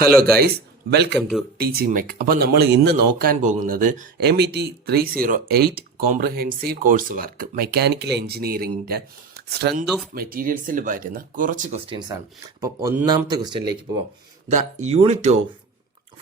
Hello guys, welcome to teaching mech. അപ്പം നമ്മൾ ഇന്ന് നോക്കാൻ പോകുന്നത് MET 308 comprehensive course work mechanical എഞ്ചിനീയറിംഗിൻ്റെ സ്ട്രെങ്ത് ഓഫ് മെറ്റീരിയൽസിൽ വരുന്ന കുറച്ച് ക്വസ്റ്റ്യൻസ് ആണ്. അപ്പം ഒന്നാമത്തെ ക്വസ്റ്റ്യനിലേക്ക് പോവാം. The unit of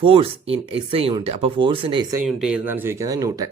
force in SI unit. അപ്പോൾ ഫോഴ്സിൻ്റെ SI യൂണിറ്റ് ഏതെന്നാണ് ചോദിക്കുന്നത്? ന്യൂട്ടൺ.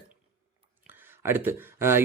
അടുത്ത്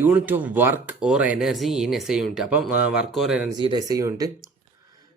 unit of work or energy in SI unit. അപ്പം വർക്ക് ഓർ എനർജിയുടെ SI യൂണിറ്റ്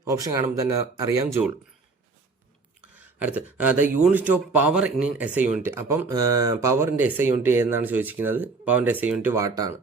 ഓപ്ഷൻ കാണുമ്പോൾ തന്നെ അറിയാം, ജൂൾ. അടുത്ത് the unit of power in SI unit. അപ്പം പവറിൻ്റെ SI യൂണിറ്റ് ഏതെന്നാണ് ചോദിച്ചിരിക്കുന്നത്? പവറിൻ്റെ SI യൂണിറ്റ് വാട്ടാണ്.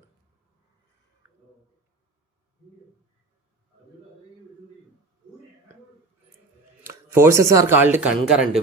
Forces are called concurrent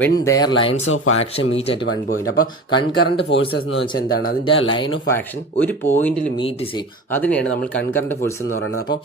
when their lines of action meet at one point. അപ്പോൾ കൺകറന്റ് ഫോഴ്സസ് എന്ന് വെച്ചാൽ എന്താണ്? അതിൻ്റെ ലൈൻ ഓഫ് ആക്ഷൻ ഒരു പോയിന്റിൽ മീറ്റ് ചെയ്യും. അതിനെയാണ് നമ്മൾ കൺകറന്റ് ഫോഴ്സ് എന്ന് പറയുന്നത്. അപ്പോൾ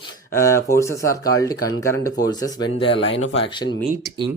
forces are called concurrent forces when their line of action meet in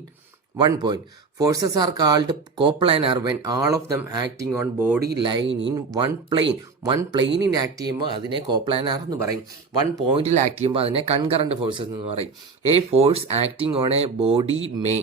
one point. Forces are called coplanar when all of them acting on body line in one plane. One പ്ലെയിനിൽ act ചെയ്യുമ്പോൾ അതിനെ coplanar എന്ന് പറയും. One പോയിന്റിൽ act ചെയ്യുമ്പോൾ അതിനെ concurrent forces എന്ന് പറയും. A force acting on A body may.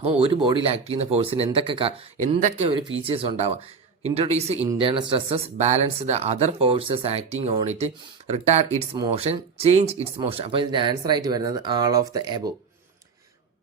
അപ്പോൾ ഒരു ബോഡിയിൽ ആക്ട് ചെയ്യുന്ന ഫോഴ്സിന് എന്തൊക്കെ ഒരു ഫീച്ചേഴ്സ് ഉണ്ടാവാം? Introduce internal stresses, balance the other forces acting on it, retard its motion, change its motion. അപ്പോൾ ഇതിൻ്റെ ആൻസർ ആയിട്ട് വരുന്നത് all of the above.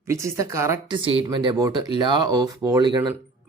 Which is the correct statement about law of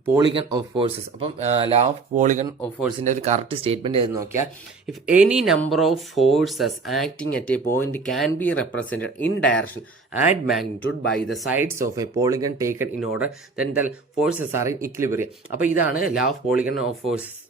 polygon of forces. അപ്പം law of polygon of ഫോഴ്സിൻ്റെ ഒരു correct statement ഏത് നോക്കിയാൽ, if any number of forces acting at a point can be represented in direction and magnitude by the sides of A polygon taken in order then the forces are in equilibrium. അപ്പോൾ ഇതാണ് law of polygon of forces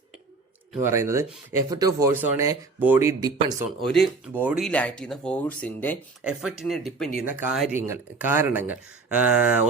എന്ന് പറയുന്നത്. Effect of force on A body depends on. ഒരു ബോഡിയിൽ act ചെയ്യുന്ന ഫോഴ്സിൻ്റെ എഫക്റ്റിനെ depend ചെയ്യുന്ന കാരണങ്ങൾ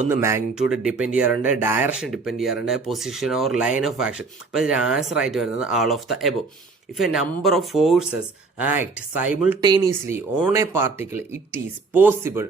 ഒന്ന് മാഗ്നിറ്റ്യൂഡ് ഡിപ്പെൻഡ് ചെയ്യാറുണ്ട്, ഡയറക്ഷൻ ഡിപ്പെൻഡ് ചെയ്യാറുണ്ട്, position or line of action. അപ്പോൾ ഇതിന് ആൻസർ ആയിട്ട് വരുന്നത് all of the above. If a number of forces act simultaneously on a particle it is possible.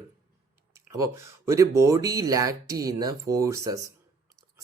അപ്പോൾ ഒരു ബോഡിയിൽ ആക്ട് ചെയ്യുന്ന ഫോഴ്സസ്,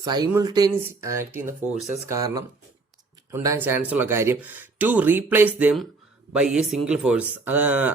സൈമിൾട്ടേനിയസ് ആക്ട് ചെയ്യുന്ന ഫോഴ്സസ് കാരണം ഉണ്ടാകാൻ ചാൻസ് ഉള്ള കാര്യം, to replace them by a single force,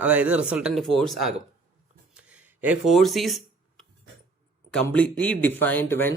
അതായത് റിസൾട്ടൻ്റ് ഫോഴ്സ് ആകും. A force is completely defined when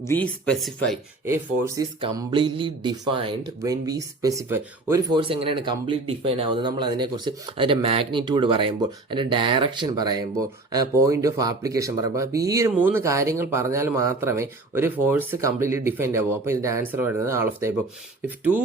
V specify. A force is completely defined when V specify. ഒരു force എങ്ങനെയാണ് complete define ആവുന്നത്? നമ്മൾ അതിനെക്കുറിച്ച് അതിൻ്റെ മാഗ്നിറ്റ്യൂഡ് പറയുമ്പോൾ, അതിൻ്റെ ഡയറക്ഷൻ പറയുമ്പോൾ, പോയിന്റ് ഓഫ് ആപ്ലിക്കേഷൻ പറയുമ്പോൾ, അപ്പോൾ ഈ ഒരു 3 കാര്യങ്ങൾ പറഞ്ഞാൽ മാത്രമേ ഒരു ഫോഴ്സ് കംപ്ലീറ്റ്ലി ഡിഫൈൻഡ് ആവൂ. അപ്പോൾ ഇതിൻ്റെ ആൻസർ വരുന്നത് all of the above. If 2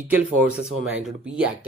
equal forces of magnitude P act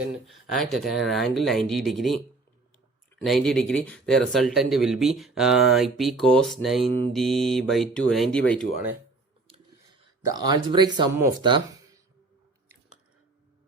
at an angle 90 degree, the resultant will be P cos 90/2 ആണ്. The algebraic sum of the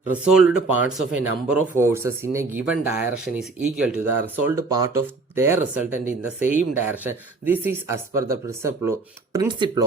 resolved parts of a number of forces in a given direction is equal to the resolved part of their resultant in the same direction. This is as per the principle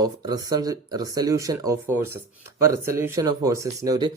of resolution of forces. അപ്പോൾ resolution of forcesൻ്റെ ഒരു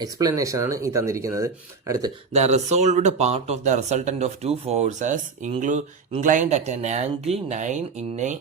explanation ആണ് ഈ തന്നിരിക്കുന്നത്. അടുത്ത്, the resolved part of the resultant of 2 forces inclined at an angle 9 in A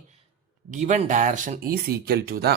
given direction is equal to the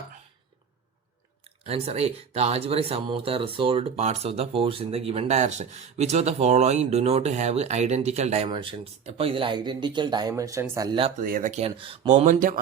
answer A. The algebraic sum of the resolved parts of the force in the given direction. Which of the following do not have identical dimensions? അപ്പോൾ ഇതിൽ identical dimensions അല്ലാത്തത് ഏതൊക്കെയാണ്? Momentum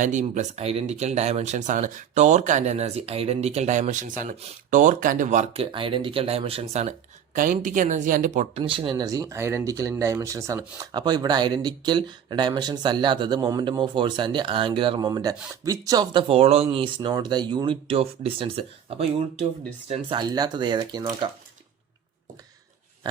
and impulse identical dimensions ആണ്. Torque and energy identical dimensions ആണ്. Torque and work identical dimensions ആണ്. Kinetic energy and potential energy identical in dimensions ആണ്. അപ്പോൾ ഇവിടെ ഐഡന്റിക്കൽ ഡയമെൻഷൻസ് അല്ലാത്തത് momentum of force and angular momentum. Which of the following is not the unit of distance? അപ്പോൾ unit of distance അല്ലാത്തത് ഏതൊക്കെയെന്ന് നോക്കാം.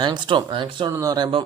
Angstrom എന്ന് പറയുമ്പം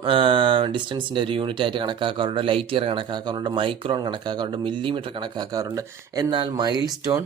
ഡിസ്റ്റൻസിൻ്റെ ഒരു യൂണിറ്റ് ആയിട്ട് കണക്കാക്കാറുണ്ട്. ലൈറ്റ് ഇയർ കണക്കാക്കാറുണ്ട്, മൈക്രോൺ കണക്കാക്കാറുണ്ട്, മില്ലിമീറ്റർ കണക്കാക്കാറുണ്ട്. എന്നാൽ milestone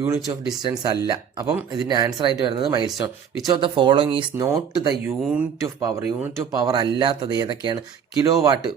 unit of distance അല്ല. അപ്പം ഇതിൻ്റെ ആൻസർ ആയിട്ട് വരുന്നത് milestone. Which of the following is not the unit of power? Unit of power അല്ലാത്തത് ഏതൊക്കെയാണ്? കിലോ വാട്ട്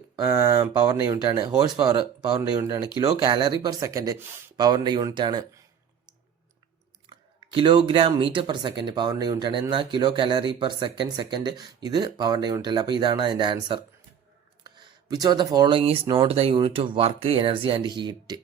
പവറിൻ്റെ യൂണിറ്റാണ്. ഹോഴ്സ് പവർ പവറിൻ്റെ യൂണിറ്റാണ്. കിലോ കാലറി പെർ സെക്കൻഡ് പവറിൻ്റെ യൂണിറ്റാണ്. കിലോഗ്രാം മീറ്റർ പെർ സെക്കൻഡ് പവറിൻ്റെ യൂണിറ്റാണ്. എന്നാൽ കിലോ കാലറി പെർ സെക്കൻഡ് ഇത് പവറിൻ്റെ unit അല്ല. അപ്പോൾ ഇതാണ് അതിൻ്റെ answer. Which of the following is not the unit of work, energy and heat?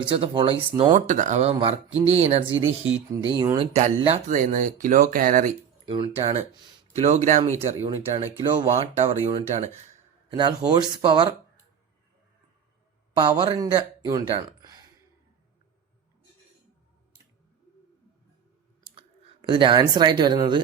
Which of the following is not വർക്കിൻ്റെയും എനർജിയുടെയും ഹീറ്റിൻ്റെയും യൂണിറ്റ് അല്ലാത്തത് എന്ന്? കിലോ കാലറി യൂണിറ്റാണ്, കിലോഗ്രാം മീറ്റർ യൂണിറ്റാണ്, കിലോ വാട്ട് അവർ യൂണിറ്റാണ്, എന്നാൽ ഹോഴ്സ് പവറിൻ്റെ യൂണിറ്റാണ്. അപ്പോൾ ഇതിൻ്റെ ആൻസർ ആയിട്ട് വരുന്നത്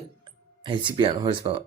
HP ആണ്, horse power.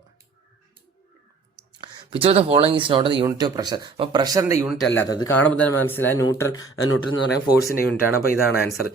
Which of the following is not the unit of pressure. അപ്പോൾ പ്രഷറിൻ്റെ യൂണിറ്റ് അല്ലാത്തത് കാണുമ്പോൾ തന്നെ മനസ്സിലായി. ന്യൂട്രൽ എന്ന് പറയുമ്പോൾ ഫോഴ്സിൻ്റെ യൂണിറ്റ് ആണ്. അപ്പോൾ ഇതാണ് answer.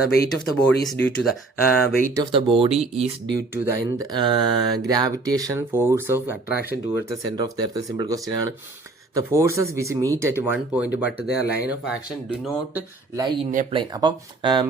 The weight of the body is due to the gravitation force of attraction towards the centre of the earth. Simple question ആണ്. The forces which meet at one point but their line of action do not lie in a plane. അപ്പം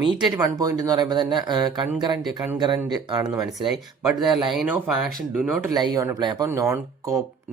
meet at one point എന്ന് പറയുമ്പോൾ തന്നെ concurrent ആണെന്ന് മനസ്സിലായി. But the line of action do not lie on a plane. അപ്പം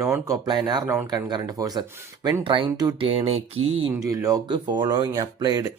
non coplanar non concurrent forces when trying to turn a key into lock following applied.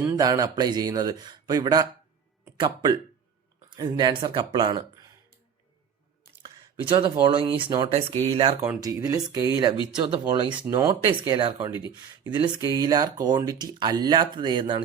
എന്താണ് apply ചെയ്യുന്നത്? അപ്പോൾ ഇവിടെ കപ്പിൾ, ഇതിൻ്റെ ആൻസർ കപ്പിളാണ്. Which of the following is not a scalar quantity. ഇതിൽ which of the following is not a scalar quantity. ഇതിൽ scalar quantity അല്ലാത്തത് ഏതെന്നാണ്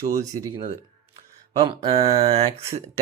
ചോദിച്ചിരിക്കുന്നത്. അപ്പം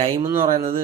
ടൈം എന്ന് പറയുന്നത്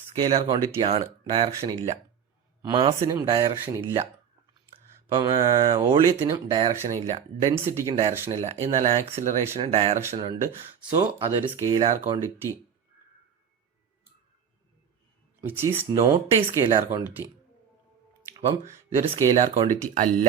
സ്കെയിലാർ ക്വാണ്ടിറ്റി ആണ്, ഡയറക്ഷൻ ഇല്ല. മാസിനും ഡയറക്ഷൻ ഇല്ല. അപ്പം വോളിയത്തിനും ഡയറക്ഷൻ ഇല്ല, ഡെൻസിറ്റിക്കും ഡയറക്ഷൻ ഇല്ല. എന്നാൽ ആക്സിലറേഷന് ഡയറക്ഷൻ ഉണ്ട്. സോ അതൊരു scalar quantity which is not a scalar quantity. അപ്പം ഇതൊരു സ്കെയിലാർ ക്വാണ്ടിറ്റി അല്ല.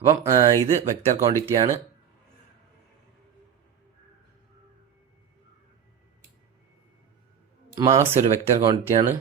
അപ്പം ഇത് വെക്റ്റർ ക്വാണ്ടിറ്റിയാണ്. മാസ് ഒരു വെക്റ്റർ ക്വാണ്ടിറ്റിയാണ്.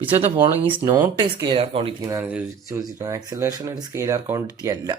Which of the following is not a scalar quantity എന്നാണ് ചോദിച്ചിട്ടുള്ളത്. ആക്സിലറേഷൻ ഒരു സ്കെയിലാർ ക്വാണ്ടിറ്റി അല്ല.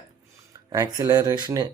ആക്സിലറേഷന്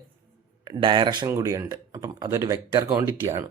ഡയറക്ഷൻ കൂടിയുണ്ട്. അപ്പം അതൊരു വെക്റ്റർ ക്വാണ്ടിറ്റിയാണ്.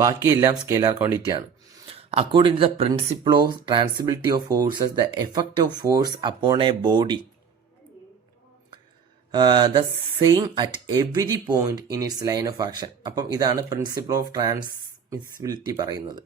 ബാക്കിയെല്ലാം സ്കെയിലാർ ക്വാണ്ടിറ്റിയാണ്. According to the principle of transmissibility of forces the effect of force upon a body the same at every point in its line of action. അപ്പം ഇതാണ് പ്രിൻസിപ്പിൾ ഓഫ് ട്രാൻസ്മിസിബിലിറ്റി പറയുന്നത്.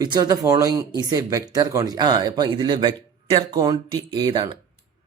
Which of the following is a vector quantity. അപ്പം ഇതിൽ vector quantity ഏതാണ്?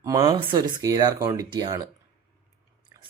Mass ഒരു scalar quantity ആണ്.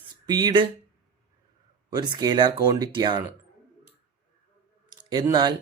Speed ഒരു scalar quantity ആണ്. എന്നാൽ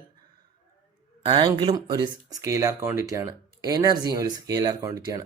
ആംഗിളും ഒരു സ്കെയിലാർ ക്വാണ്ടിറ്റിയാണ്. എനർജിയും ഒരു സ്കെയിലാർ ക്വാണ്ടിറ്റിയാണ്.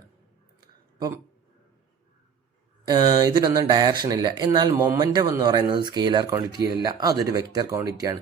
അപ്പം ഇതിലൊന്നും ഡയറക്ഷൻ ഇല്ല. എന്നാൽ മൊമെൻറ്റം എന്ന് പറയുന്നത് സ്കെയിലാർ ക്വാണ്ടിറ്റിയിലല്ല, അതൊരു വെക്റ്റർ ക്വാണ്ടിറ്റിയാണ്.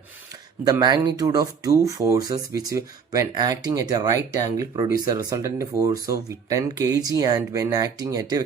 The magnitude of two forces which when acting at a right angle produce a resultant force of 10 kg and when acting at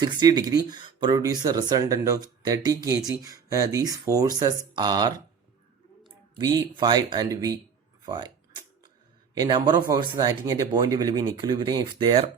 60 degree produce a resultant of 30 kg. These forces are V5 and V5. A number of forces acting at a point will be in equilibrium if they are.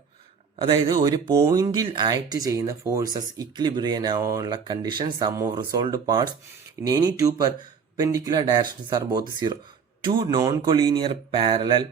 അതായത് ഒരു പോയിന്റിൽ act ചെയ്യുന്ന forces equilibrium ആവാനുള്ള condition sum of resolved parts in any two perpendicular directions are both zero. Two non collinear parallel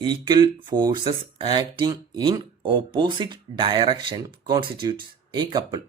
equal forces acting in opposite direction constitutes a couple.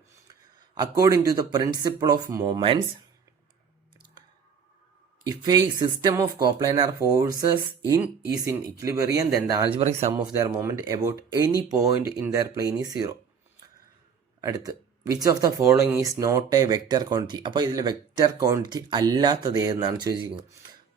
According to the principle of moments, if a system of coplanar forces is in equilibrium, then the algebraic sum of their moment about any point in their plane is zero. അടുത്ത് which of the following is not a vector quantity. അപ്പോൾ ഇതിൽ vector quantity അല്ലാത്തത് ഏതെന്നാണ് ചോദിച്ചിരിക്കുന്നത്.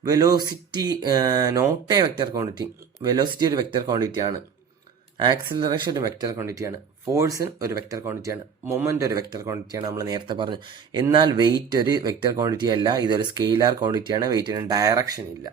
Velocity not a vector quantity. Velocity ഒരു vector ക്വാണ്ടിറ്റിയാണ്. Acceleration ഒരു vector ക്വാണ്ടിറ്റിയാണ്. ഫോഴ്സ് ഒരു വെക്റ്റർ ക്വാണ്ടിറ്റിയാണ്. മൊമെൻ്റ് ഒരു വെക്റ്റർ ക്വാണ്ടിറ്റിയാണ്, നമ്മൾ നേരത്തെ പറഞ്ഞു. എന്നാൽ വെയിറ്റ് ഒരു വെക്റ്റർ ക്വാണ്ടിറ്റി അല്ല, ഇതൊരു സ്കെയിലാർ ക്വാണ്ടിറ്റിയാണ്. വെയിറ്റിന് ഡയറക്ഷൻ ഇല്ല.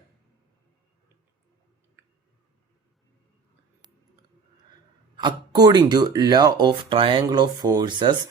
According to law of triangle of forces,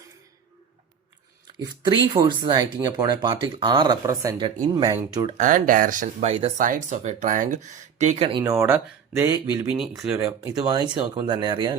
if three forces acting upon a particle are represented in magnitude and direction by the sides of a triangle taken in order, they will be in equilibrium. ഇത് വായിച്ച് നോക്കുമ്പോൾ തന്നെ അറിയാം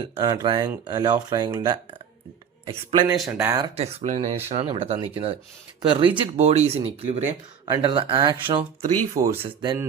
law of ട്രയാങ്കിളിൻ്റെ explanation, direct explanation ആണ് ഇവിടെ തന്നിരിക്കുന്നത്. ഇപ്പോൾ rigid body is in equilibrium under the action of three forces, then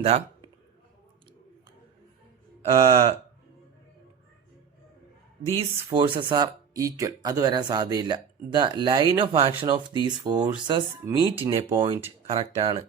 these forces are equal. അത് വരാൻ സാധ്യതയില്ല. The line of action of these forces meet in a point. കറക്റ്റാണ്.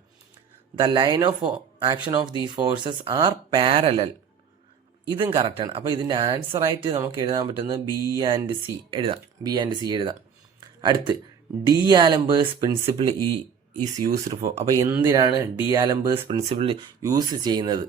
The line of action of these forces are parallel. ഇതും കറക്റ്റാണ്. അപ്പോൾ ഇതിൻ്റെ ആൻസറായിട്ട് നമുക്ക് എഴുതാൻ പറ്റുന്നത് ബി ആൻഡ് സി എഴുതാം. അടുത്ത് d'Alembert's principle is used for. അപ്പോൾ എന്തിനാണ് ഡിആലംബേഴ്സ് പ്രിൻസിപ്പിൾ യൂസ് ചെയ്യുന്നത്?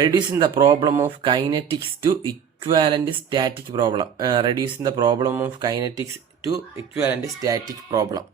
Reducing the problem of kinetics to equivalent static problem. Reducing the problem of kinetics to equivalent static problem.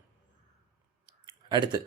അടുത്ത്,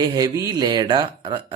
a heavy ladder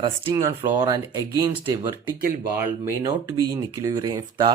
resting on floor and against a vertical wall may not be in equilibrium if the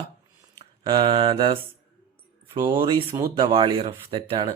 floor is smooth, the wall is rough. തെറ്റാണ്.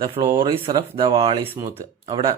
The floor is rough, the wall is smooth. അവിടെ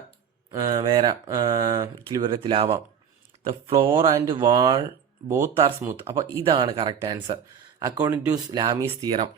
വേറെ ഇക്വിലിബ്രിയത്തിലാവാം. The floor and wall both are smooth. അപ്പോൾ ഇതാണ് correct answer according to Lami's theorem.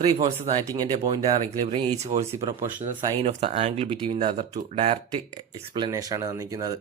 3 forces acting at a point are equilibrium. Each force is proportional to the sine of the angle between the other two. Direct explanation ആണ് തന്നിരിക്കുന്നത്.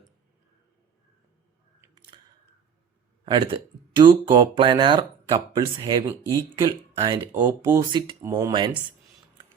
അടുത്ത്, 2 coplanar couples having equal and opposite moments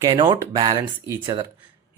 cannot balance each other.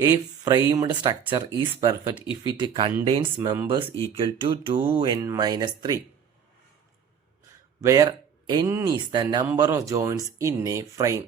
A framed structure is perfect if it contains members equal to 2n-3, where n is the number of joints in a frame.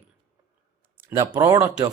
The product of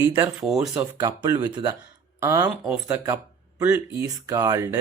either force of couple with the arm of the couple is called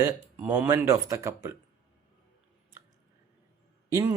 moment of the couple. In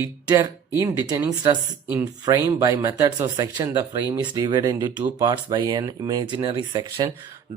determining stress in frame by methods of section, the frame is divided into 2 parts by an imaginary section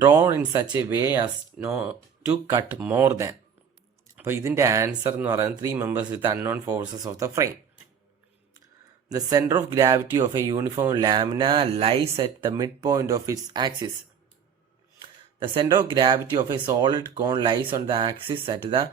drawn in such a way as not to cut more than. അപ്പോൾ ഇതിൻ്റെ answer എന്ന് പറയുന്നത് 3 members with unknown forces of the frame. The center of gravity of a uniform lamina lies at the midpoint of its axis. The center of gravity of a solid cone lies on the axis at the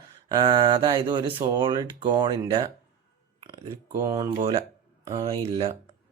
അതായത് ഒരു solid കോണിൻ്റെ ഒരു കോൺ പോലെ ഇല്ല,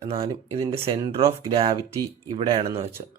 എന്നാലും ഇതിൻ്റെ centre of gravity ഇവിടെയാണെന്ന് വെച്ചാൽ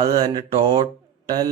അത് അതിൻ്റെ ടോട്ടൽ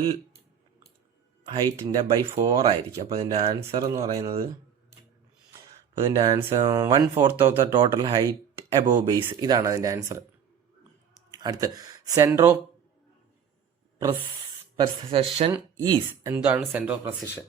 ഹൈറ്റിൻ്റെ ബൈ 4 ആയിരിക്കും. അപ്പോൾ അതിൻ്റെ ആൻസർ എന്ന് പറയുന്നത്, അതിൻ്റെ answer 1/4 of the total height above base. ഇതാണ് അതിൻ്റെ ആൻസർ. അടുത്ത്, സെൻറ്റർ ഓഫ് പ്രസിഷൻ ഈസ്. എന്താണ് centre of precision?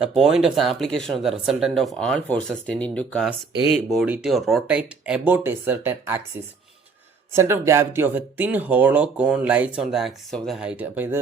The point of the application of the resultant of all forces tending to cause a body to rotate about a certain axis. Center of gravity of a thin hollow cone lies on the axis of the height. അപ്പോൾ ഇത്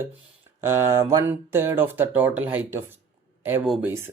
1/3 of the total height of above base.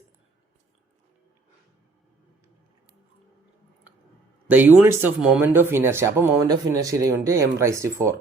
The units of moment of inertia. അപ്പോൾ moment of inertia unit m⁻⁴.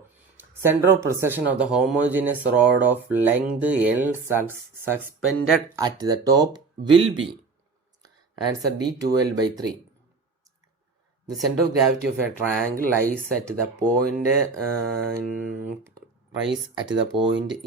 Center of precession of the homogeneous rod of length L suspended at the top will be. Answer D, 2L/3. The center of gravity of a triangle lies at the point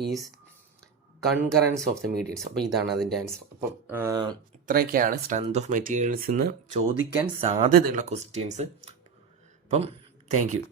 is concurrence of the medians. അപ്പോൾ ഇതാണ് അതിൻ്റെ answer. അപ്പം ഇത്രയൊക്കെയാണ് strength of materials നിന്ന് ചോദിക്കാൻ സാധ്യതയുള്ള questions. അപ്പം thank you.